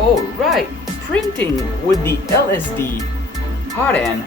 All right, printing with the LSD Hot End.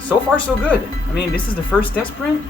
So far so good. I mean, this is the first test print.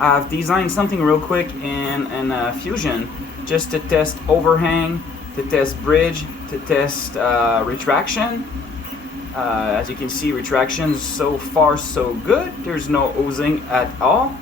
I've designed something real quick in Fusion just to test overhang, to test bridge, to test retraction. As you can see, retraction so far so good. There's no oozing at all.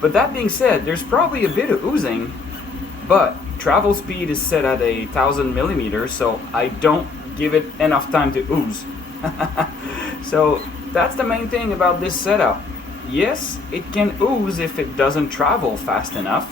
But that being said, there's probably a bit of oozing, but travel speed is set at 1,000 millimeters, so I don't give it enough time to ooze. So that's the main thing about this setup. Yes, it can ooze if it doesn't travel fast enough,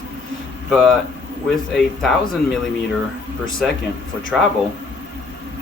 but with 1,000 millimeter per second for travel,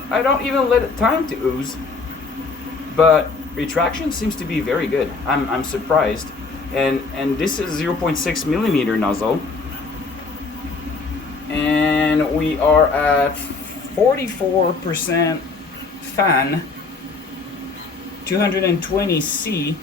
I don't even let it time to ooze. But retraction seems to be very good. I'm surprised. And this is 0.6 millimeter nozzle. And we are at 44% fan, 220 C.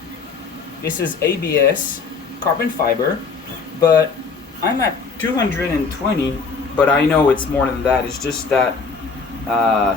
This is ABS, carbon fiber, but I'm at 220, but I know it's more than that. It's just that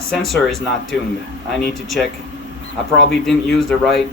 sensor is not tuned. I need to check. I probably didn't use the right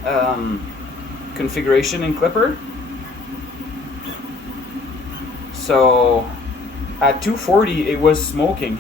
configuration in Clipper. So at 240 it was smoking.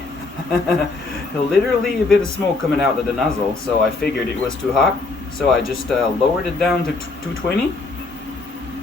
Literally a bit of smoke coming out of the nozzle, so I figured it was too hot. So I just lowered it down to 220.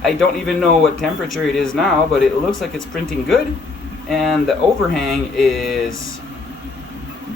I don't even know what temperature it is now, but it looks like it's printing good. And the overhang is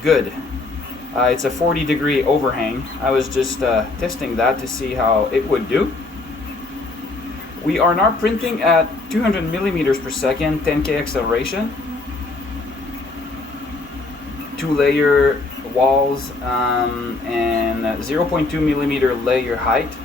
good. It's a 40-degree overhang. I was just testing that to see how it would do. We are now printing at 200 millimeters per second, 10K acceleration. 2-layer walls and 0.2 millimeter layer height.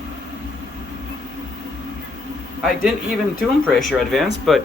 I didn't even tune pressure advance, but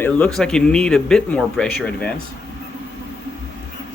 it looks like you need a bit more pressure advance.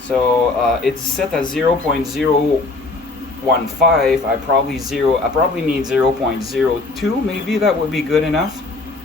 So it's set at 0.015. I probably need 0.02. Maybe that would be good enough.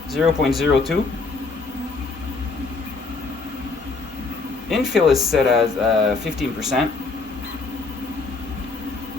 0.02. Infill is set as 15%.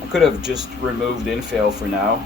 I could have just removed infill for now.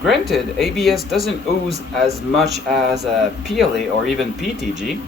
Granted, ABS doesn't ooze as much as PLA or even PTG,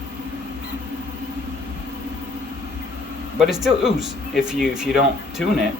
but it still ooze if you don't tune it.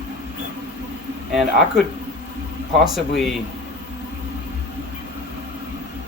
And I could possibly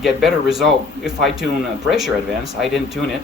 get better result if I tune pressure advance. I didn't tune it.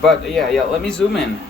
But yeah, let me zoom in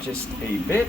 just a bit.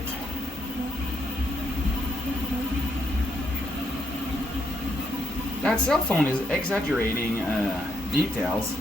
That cell phone is exaggerating details.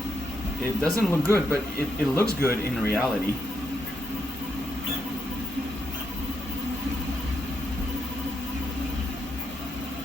It doesn't look good, but it looks good in reality.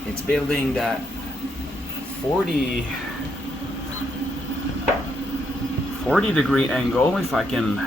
It's building that 40 degree angle, if I can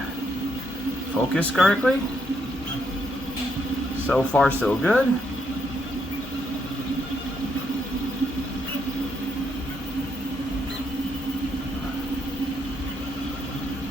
focus correctly. So far so good.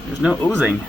There's no oozing.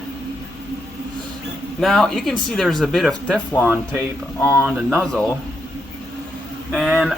Now you can see there's a bit of Teflon tape on the nozzle, and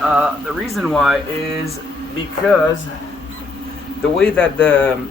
the reason why is because the way that the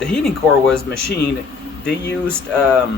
heating core was machined, they used a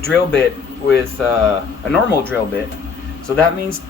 drill bit with a normal drill bit. So that means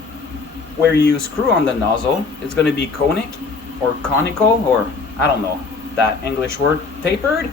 where you screw on the nozzle, it's going to be conic or conical, or I don't know that English word. Tapered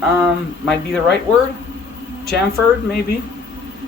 might be the right word. Chamfered maybe,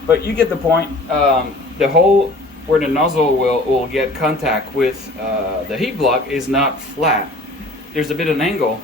but you get the point. The hole where the nozzle will get contact with the heat block is not flat. There's a bit of an angle,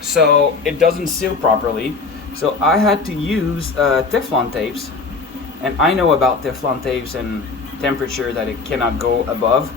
so it doesn't seal properly. So I had to use Teflon tapes, and I know about Teflon tapes and temperature that it cannot go above.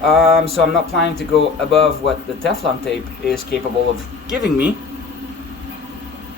So I'm not planning to go above what the Teflon tape is capable of giving me.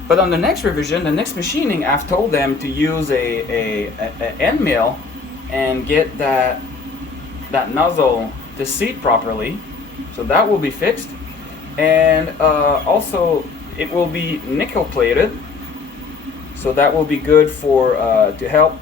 But on the next revision, the next machining, I've told them to use a end mill and get that nozzle to seat properly, so that will be fixed. And also it will be nickel plated, so that will be good for to help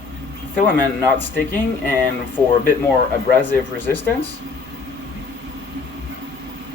filament not sticking and for a bit more abrasive resistance.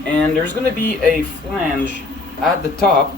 And there's going to be a flange at the top,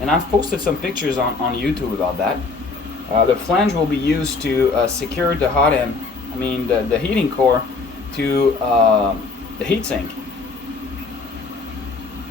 and I've posted some pictures on YouTube about that. The flange will be used to secure the hot end, the heating core, to the heatsink.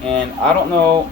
And I don't know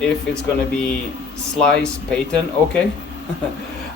if it's going to be Slice Patent okay.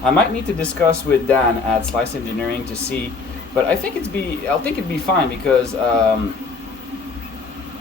I might need to discuss with Dan at Slice Engineering to see, but I think it'd be fine because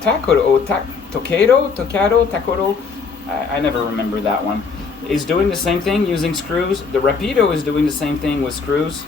Takodo, I never remember that one, is doing the same thing using screws. The Rapido is doing the same thing with screws,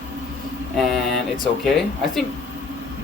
and it's okay. I think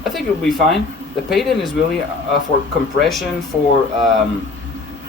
it'll be fine. The patent is really for compression for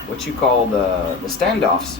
what you call the standoffs,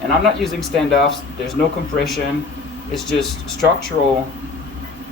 and I'm not using standoffs. There's no compression. It's just structural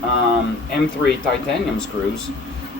M3 titanium screws.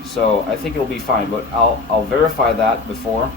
So I think it'll be fine, but I'll verify that before.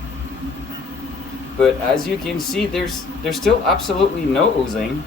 But as you can see, there's still absolutely no oozing.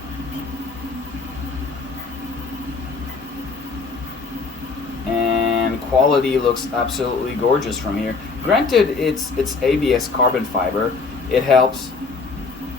And quality looks absolutely gorgeous from here. Granted, it's ABS carbon fiber. It helps.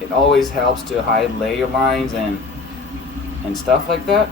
It always helps to hide layer lines and stuff like that.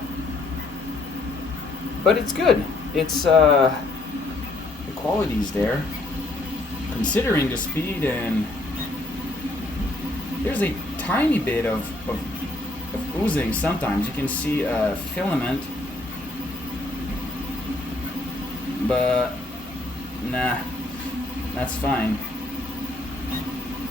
But it's good. It's the quality's there, considering the speed, and there's a tiny bit of oozing sometimes. You can see filament, but nah, that's fine.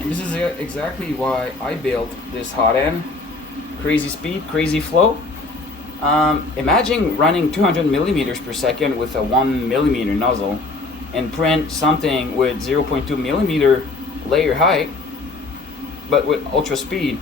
And this is exactly why I built this hot end. Crazy speed, crazy flow. Imagine running 200 millimeters per second with a 1 millimeter nozzle and print something with 0.2 millimeter layer height, but with ultra speed.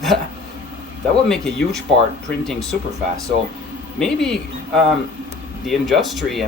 That would make a huge part printing super fast. So maybe the industry,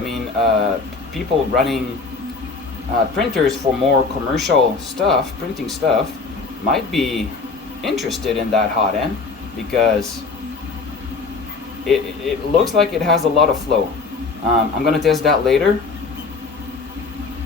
people running printers for more commercial stuff, printing stuff, might be interested in that hot end, because it looks like it has a lot of flow. I'm gonna test that later,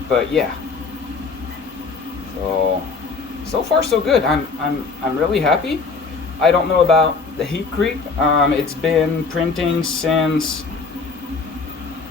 but yeah. So far so good. I'm really happy. I don't know about the heat creep. It's been printing since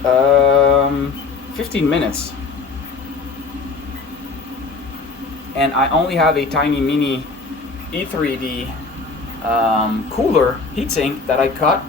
15 minutes, and I only have a tiny mini E3D cooler heatsink that I cut.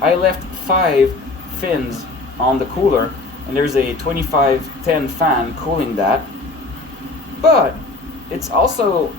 I left 5 fins on the cooler, and there's a 2510 fan cooling that, but it's also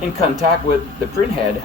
in contact with the printhead,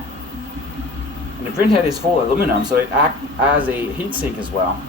and the printhead is full aluminum, so it acts as a heatsink as well.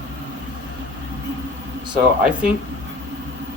So I think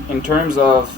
in terms of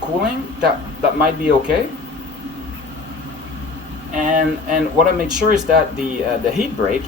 cooling, that might be okay. And what I made sure is that the heat break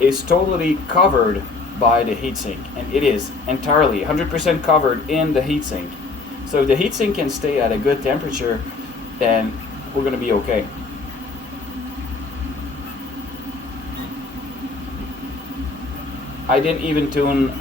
is totally covered by the heatsink, and it is entirely 100% covered in the heatsink. So if the heatsink can stay at a good temperature, then we're gonna be okay. I didn't even tune,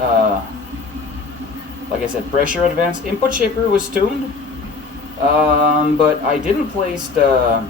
like I said, pressure advance. Input shaper was tuned, but I didn't place the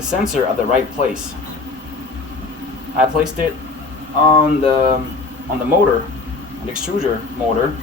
sensor at the right place. I placed it on the motor, an extruder motor.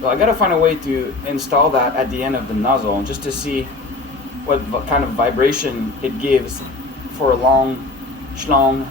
So I gotta find a way to install that at the end of the nozzle, just to see what kind of vibration it gives for a long, schlong,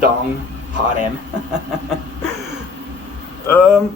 dong hot end.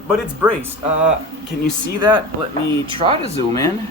But it's braced. Can you see that? Let me try to zoom in.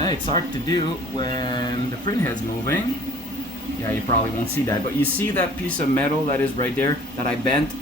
It's hard to do when the printhead's moving. Yeah, you probably won't see that, but you see that piece of metal that is right there that I bent?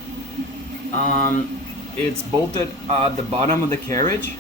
It's bolted at the bottom of the carriage.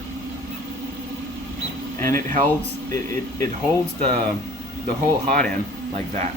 and it holds it holds the whole hot end like that.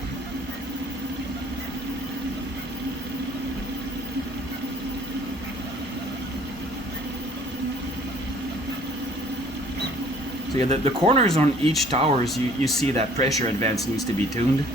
So yeah, the corners on each towers, you see that pressure advance needs to be tuned.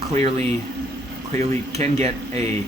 Clearly can get a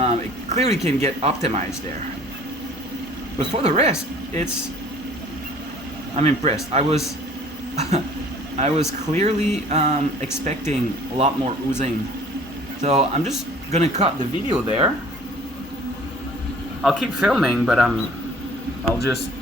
it clearly can get optimized there. But for the rest, I'm impressed. I was I was clearly expecting a lot more oozing. So I'm just gonna cut the video there. I'll keep filming, but I'll just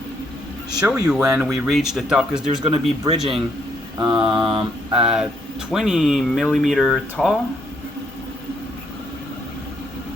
show you when we reach the top, because there's gonna be bridging at 20 millimeter tall.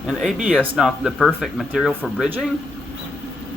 And ABS not the perfect material for bridging,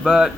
but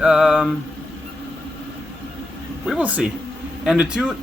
we will see. And the two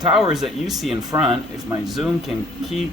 towers that you see in front, if my zoom can keep,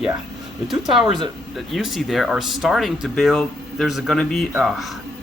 yeah, the two towers that you see there are starting to build. There's gonna be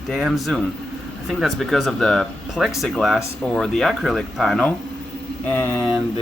damn zoom. I think that's because of the plexiglass or the acrylic panel and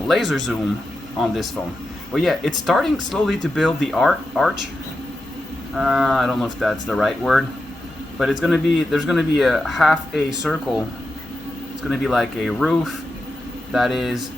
laser zoom on this phone. But yeah, it's starting slowly to build the arch. I don't know if that's the right word, but it's gonna be, there's gonna be a half a circle. It's gonna be like a roof that is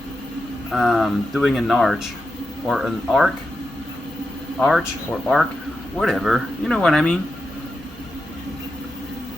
doing an arch or an arch or arc, whatever. You know what I mean?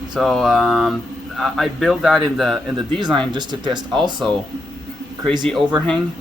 So I built that in the design just to test also crazy overhang.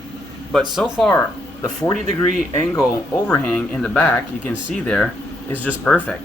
But so far, the 40-degree angle overhang in the back, you can see there, is just perfect.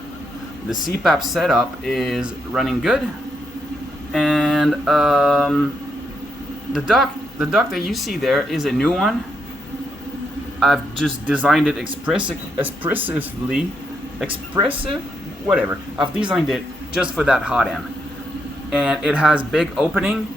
The CPAP setup is running good, and the duct that you see there is a new one. I've just designed it expressive, whatever. I've designed it just for that hot end, and it has big opening.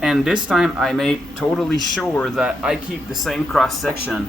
And this time I made totally sure that I keep the same cross section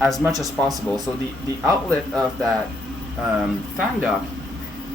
as much as possible. So the outlet of that fan duct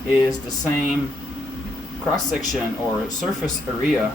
is the same cross section or surface area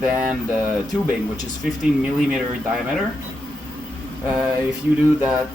than the tubing, which is 15 millimeter diameter. If you do that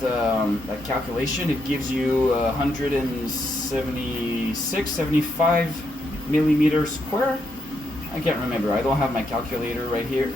calculation, it gives you 175 millimeters square. I can't remember. I don't have my calculator right here.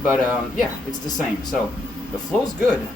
But yeah, it's the same. So the flow's good.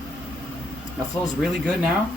The flow's really good now.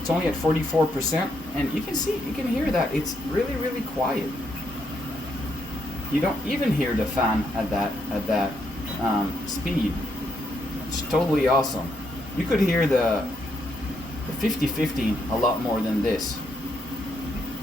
It's only at 44%, and you can hear that it's really, really quiet. You don't even hear the fan at that speed. It's totally awesome. You could hear the 50-50 a lot more than this.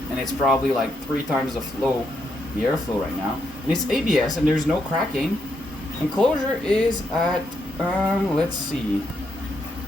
And it's probably like 3 times the flow, the airflow right now. And it's ABS and there's no cracking. Enclosure is at, let's see.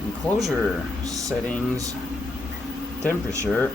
Enclosure settings, temperature.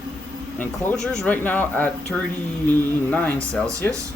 Enclosure's right now at 39 Celsius.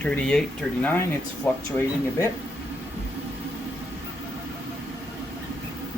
38, 39, it's fluctuating a bit.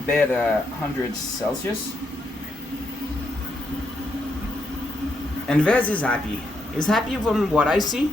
Bed at 100 Celsius. And Vez is happy. Is happy from what I see.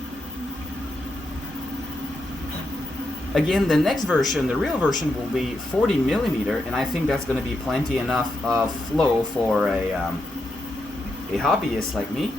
Again, the next version, the real version, will be 40 millimeter, and I think that's going to be plenty enough of flow for a hobbyist like me.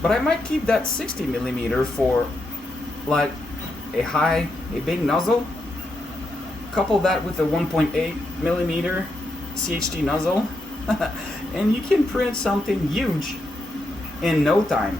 But I might keep that 60 millimeter for like a big nozzle. Couple that with a 1.8 millimeter CHT nozzle, and you can print something huge in no time.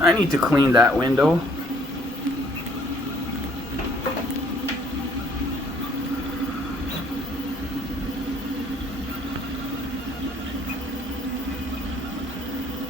I need to clean that window.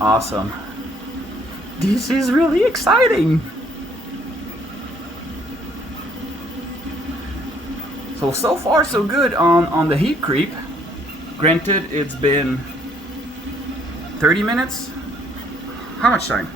Awesome. This is really exciting. So far so good on the heat creep. Granted, it's been 30 minutes. how much time?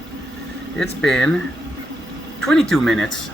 It's been 22 minutes.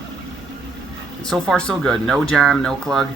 And so far so good. No jam, no clog,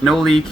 no leak.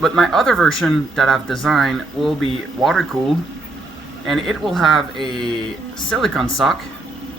But my other version that I've designed will be water cooled, and it will have a silicone sock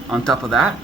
on top of that.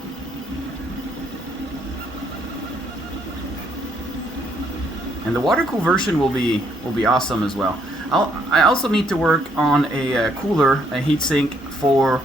And the water cooled version will be awesome as well. I also need to work on a cooler, a heatsink for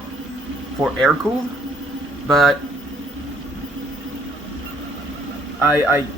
air cooled, but I'm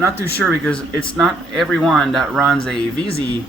not too sure because it's not everyone that runs a VZ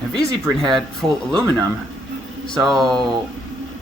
printhead full aluminum. So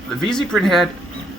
the VZ printhead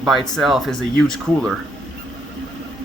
by itself is a huge cooler.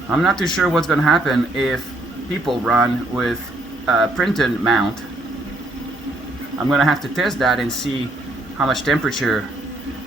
I'm not too sure what's going to happen if people run with a printed mount. I'm going to have to test that and see how much temperature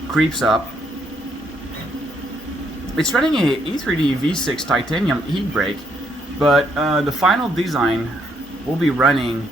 creeps up. It's running a E3D V6 titanium heat break, but the final design will be running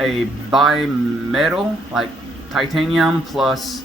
a bimetal, like titanium plus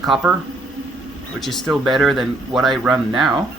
copper, which is still better than what I run now.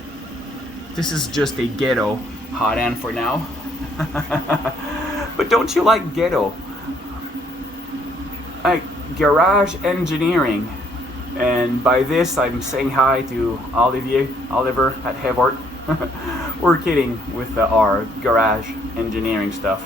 This is just a ghetto hot end for now. But don't you like ghetto? Like garage engineering. And by this I'm saying hi to Oliver at Hevort. We're kidding with our garage engineering stuff.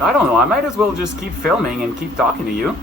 I don't know, I might as well just keep filming and keep talking to you.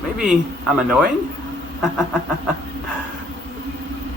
Maybe I'm annoying?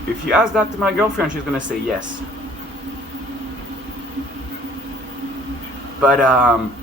If you ask that to my girlfriend, she's gonna say yes. But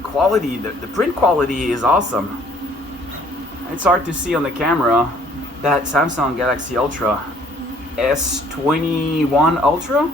quality, the print quality is awesome. It's hard to see on the camera that Samsung Galaxy Ultra S21 Ultra.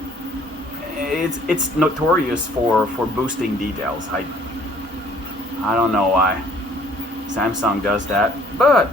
It's notorious for boosting details. I don't know why Samsung does that, but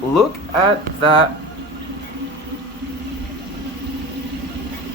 look at that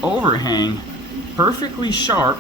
overhang. Perfectly sharp,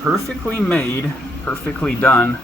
perfectly made, perfectly done.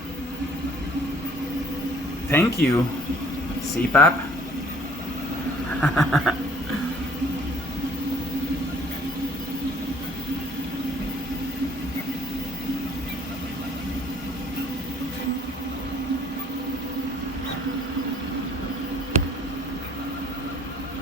Thank you, CPAP.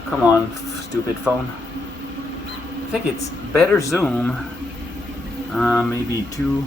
Come on, stupid phone. I think it's better zoom. Maybe 2.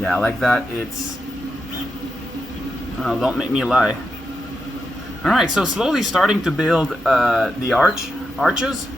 Yeah, like that. It's. Oh, don't make me lie. All right, so slowly starting to build the arches.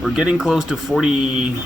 We're getting close to 40.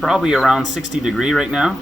Probably around 60 degree right now,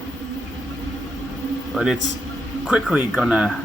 but it's quickly gonna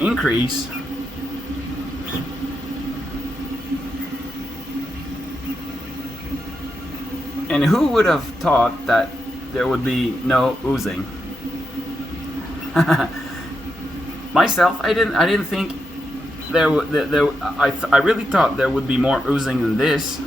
increase. And who would have thought that there would be no oozing? Myself, I didn't think I really thought there would be more oozing than this.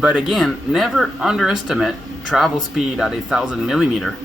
But again, never underestimate travel speed at 1,000 millimeter.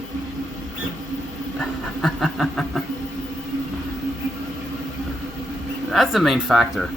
That's the main factor.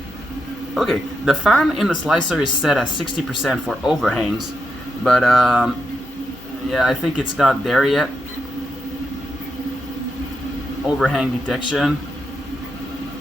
Okay, the fan in the slicer is set at 60% for overhangs, but yeah, I think it's not there yet. Overhang detection.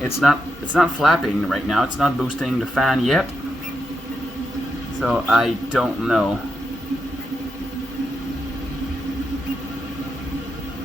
It's not flapping right now. It's not boosting the fan yet. So I don't know.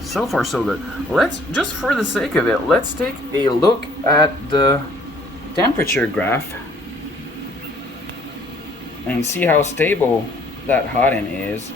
So far so good. Let's, just for the sake of it, let's take a look at the temperature graph and see how stable that hot end is.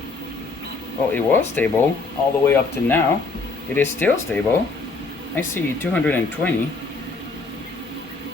Well, it was stable all the way up to now. It is still stable. I see 220.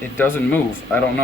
It doesn't move. I don't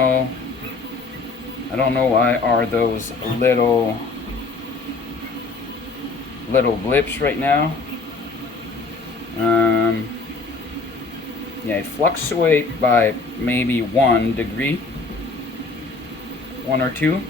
know why are those little little blips right now. Yeah, it fluctuates by maybe 1 degree, 1 or 2.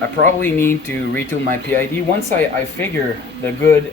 I probably need to retool my PID once I figure the good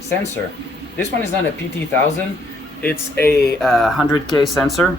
sensor. This one is not a PT1000, it's a 100K sensor.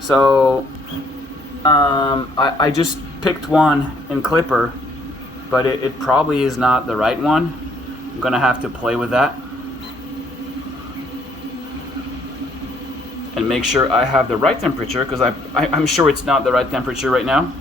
So I just picked one in Clipper, but it probably is not the right one. I'm gonna have to play with that and make sure I have the right temperature, because I'm sure it's not the right temperature right now.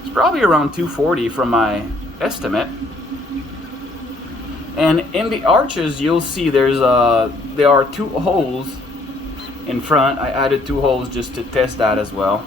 It's probably around 240 from my estimate. And in the arches, you'll see there are 2 holes in front. I added 2 holes just to test that as well.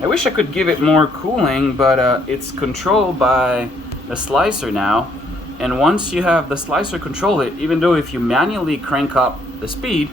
I wish I could give it more cooling, but it's controlled by the slicer now. And once you have the slicer control it, even though if you manually crank up the speed,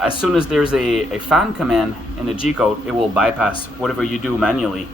as soon as there's a fan command in the G-code, it will bypass whatever you do manually.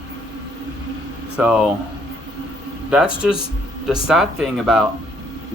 So that's just the sad thing about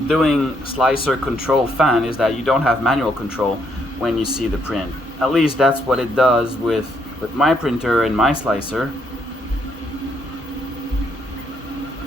doing slicer control fan, is that you don't have manual control when you see the print. At least that's what it does with my printer and my slicer.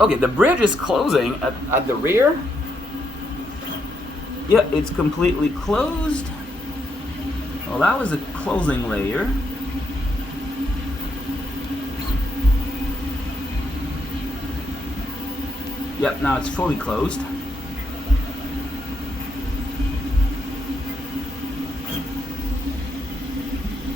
Okay, the bridge is closing at the rear. Yeah, it's completely closed. Well, that was a closing layer. Yep, now it's fully closed.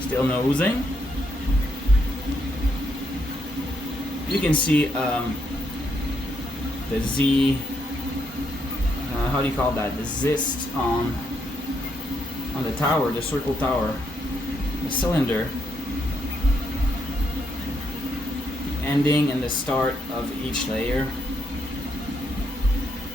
Still no oozing. You can see the Z, how do you call that? The zist on the tower, the circle tower, the cylinder, ending and the start of each layer.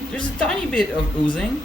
There's a tiny bit of oozing.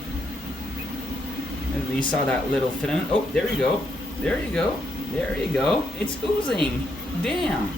And you saw that little filament. Oh, there you go. There you go. There you go. It's oozing. Damn.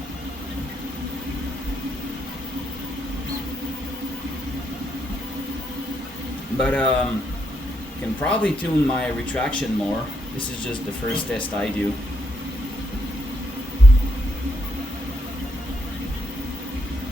But can probably tune my retraction more. This is just the first test I do.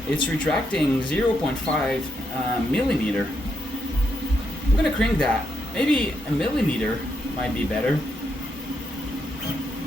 It's retracting 0.5 millimeter. I'm gonna crank that. Maybe a millimeter might be better.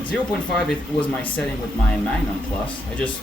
0.5 it was my setting with my Magnum Plus. I just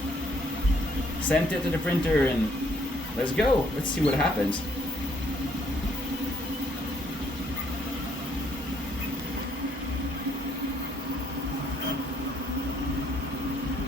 sent it to the printer and let's go. Let's see what happens.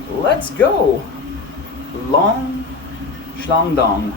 Let's go. Long Schlong Dong.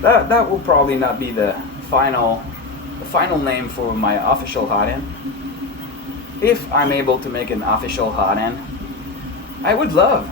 That will probably not be the final name for my official hot end. If I'm able to make an official hot end, I would love.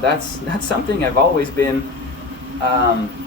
That's something I've always been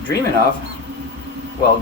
dreaming of. Well,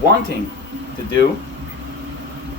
wanting to do.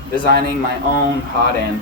Designing my own hot end,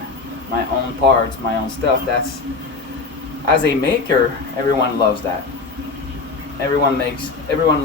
my own parts, my own stuff. That's, as a maker, everyone loves that. Everyone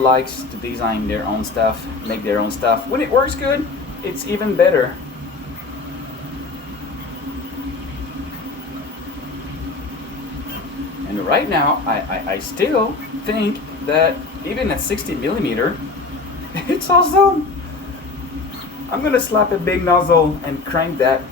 likes to design their own stuff, make their own stuff. When it works good, it's even better. And right now, I still think that even at 60 millimeter, it's awesome. I'm gonna slap a big nozzle and crank that.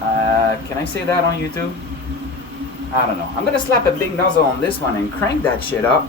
Can I say that on YouTube? I don't know. I'm gonna slap a big nozzle on this one and crank that shit up.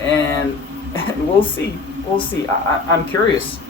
And we'll see. We'll see. I'm curious.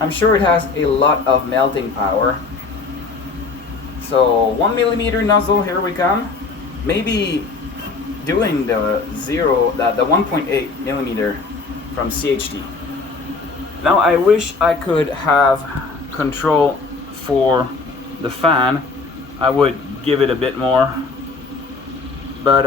I'm sure it has a lot of melting power. So 1 millimeter nozzle, here we come. Maybe doing the 1.8 millimeter from CHT. Now I wish I could have control for the fan. I would give it a bit more, but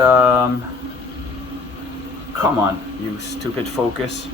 come on, you stupid focus.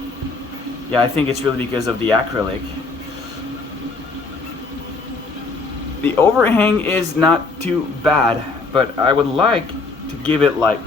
Yeah, I think it's really because of the acrylic. The overhang is not too bad, but I would like to give it like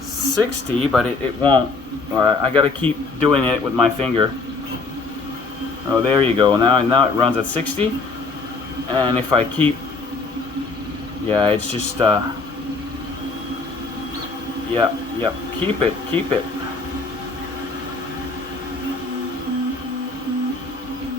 60, but it won't. I gotta keep doing it with my finger. Oh, there you go. Now it runs at 60, and if I keep, yeah, it's just yep, keep it.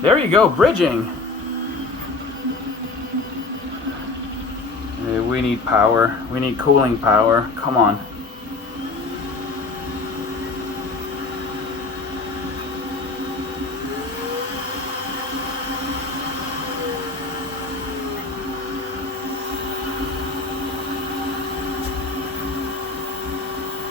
There you go, bridging. We need power. We need cooling power. Come on.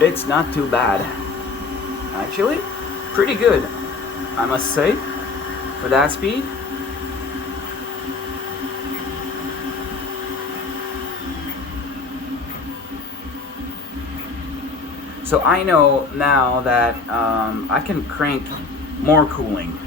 It's not too bad. Actually, pretty good, I must say, for that speed. So I know now that I can crank more cooling.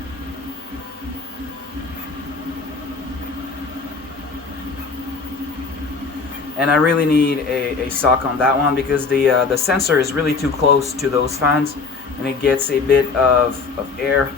And I really need a sock on that one because the sensor is really too close to those fans and it gets a bit of air.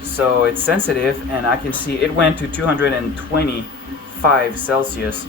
So it's sensitive, and I can see it went to 225 Celsius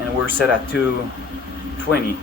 and we're set at 220.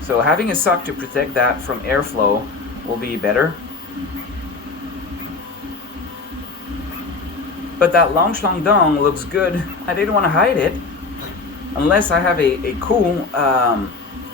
So having a sock to protect that from airflow will be better. But that Long Schlong Dong looks good. I didn't want to hide it. Unless I have a cool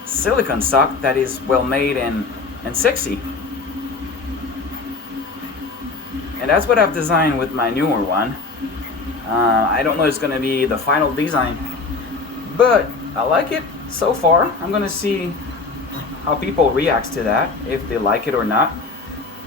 silicone sock that is well made and sexy. And that's what I've designed with my newer one. I don't know if it's going to be the final design, but I like it so far. I'm going to see how people react to that, if they like it or not.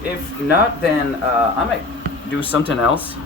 If not, then I might do something else.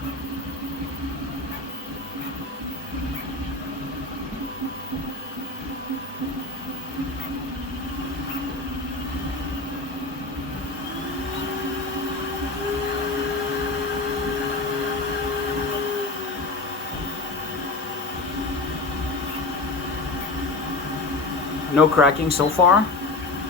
No cracking so far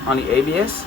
on the ABS.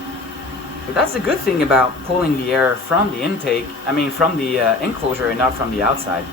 But that's the good thing about pulling the air from the intake, from the enclosure and not from the outside.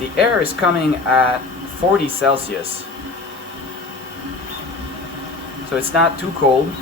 The air is coming at 40 Celsius. So it's not too cold.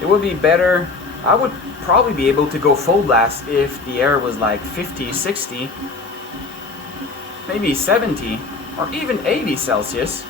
It would be better, I would probably be able to go full blast if the air was like 50, 60, maybe 70, or even 80 Celsius.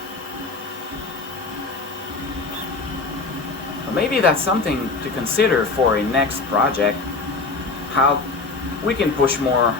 Maybe that's something to consider for a next project, how we can push more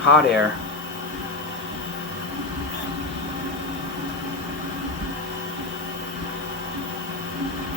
hot air.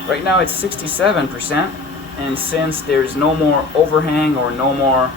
Right now it's 67%, and since there's no more overhang or no more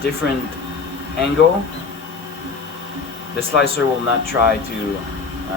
different angle, the slicer will not try to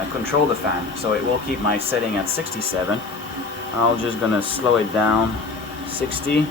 control the fan, so it will keep my setting at 67. I'm just gonna slow it down, 60.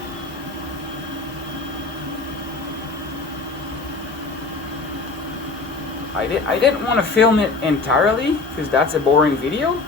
I didn't want to film it entirely because that's a boring video,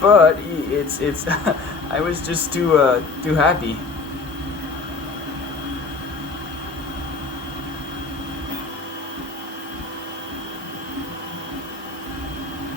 but it's I was just too happy.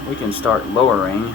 We can start lowering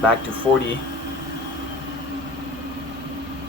back to 40.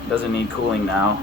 Doesn't need cooling now.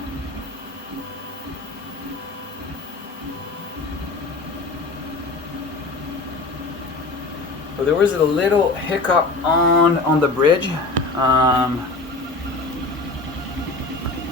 So there was a little hiccup on the bridge.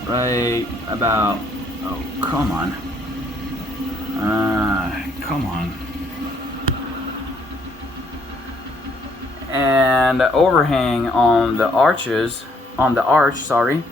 Right about, oh, come on. Come on. And the overhang on the arches, on the arch, sorry.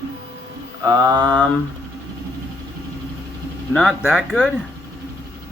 Not that good,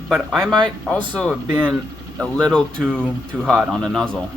but I might also have been a little too hot on the nozzle.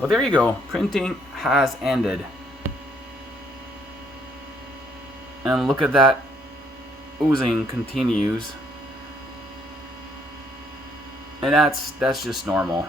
Well, there you go. Printing has ended. And look at that oozing continues, and that's just normal.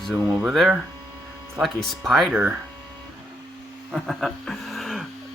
Zoom over there. It's like a spider.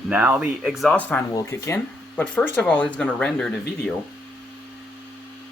Now the exhaust fan will kick in, but first of all it's going to render the video,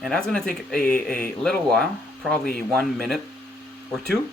and that's going to take a little while, probably 1 minute or two.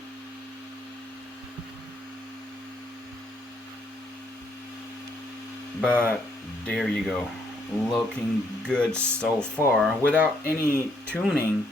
But there you go, looking good so far without any tuning.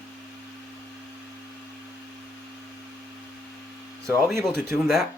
So I'll be able to tune that.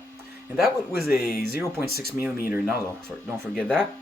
And that was a 0.6 millimeter nozzle, don't forget that.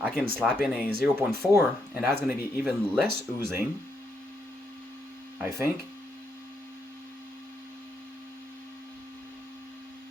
I can slap in a 0.4 and that's going to be even less oozing, I think.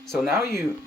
So now you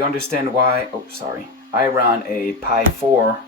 understand why, oh sorry, I run a Pi 4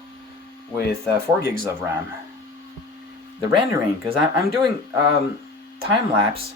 with 4 gigs of RAM. The rendering, because I'm doing time-lapse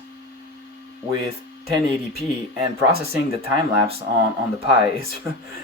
with 1080p, and processing the time-lapse on the Pi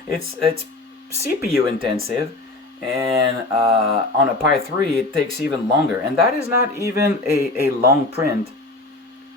it's CPU intensive, and on a Pi 3 it takes even longer, and that is not even a long print.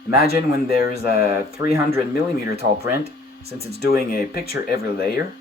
Imagine when there's a 300 millimeter tall print, since it's doing a picture every layer,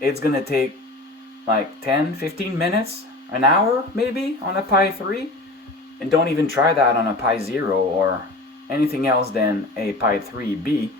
it's gonna take like 10-15 minutes, an hour maybe on a Pi 3, and don't even try that on a Pi 0 or anything else than a Pi 3B.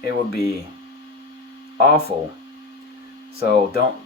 It would be awful. So don't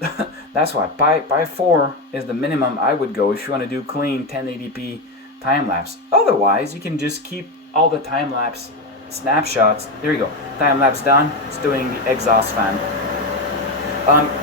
that's why Pi 4 is the minimum I would go if you want to do clean 1080p time-lapse. Otherwise you can just keep all the time-lapse snapshots. There you go, time-lapse done. It's doing the exhaust fan.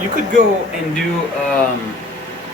You could go and do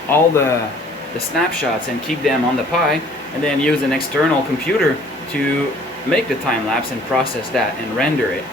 all the snapshots and keep them on the Pi, and then use an external computer to make the time lapse and process that and render it.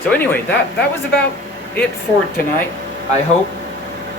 So anyway, that was about it for tonight. I hope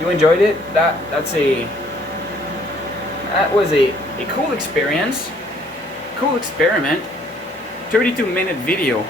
you enjoyed it. That was a cool experience, cool experiment. 32-minute video.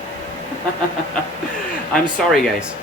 I'm sorry guys,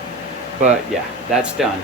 but yeah, that's done.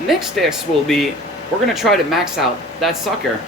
Next test will be, we're gonna try to max out that sucker,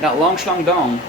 that long schlong dong,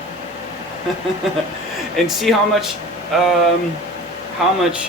and see how much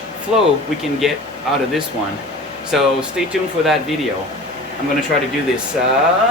flow we can get out of this one. So stay tuned for that video. I'm gonna try to do this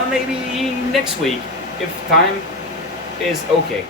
maybe next week if time is okay.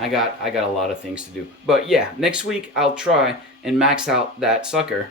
I got a lot of things to do, but yeah, next week I'll try and max out that sucker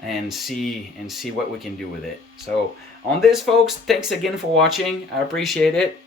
and see what we can do with it. So on this, folks, thanks again for watching. I appreciate it.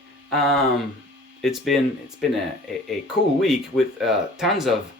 It's been a cool week with tons of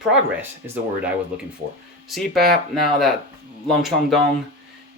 progress is the word I was looking for. CPAP, now that long schlong dong,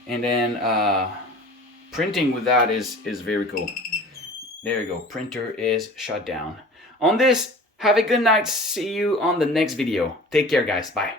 and then printing with that is very cool. There you go, printer is shut down. On this, have a good night. See you on the next video. Take care, guys. Bye.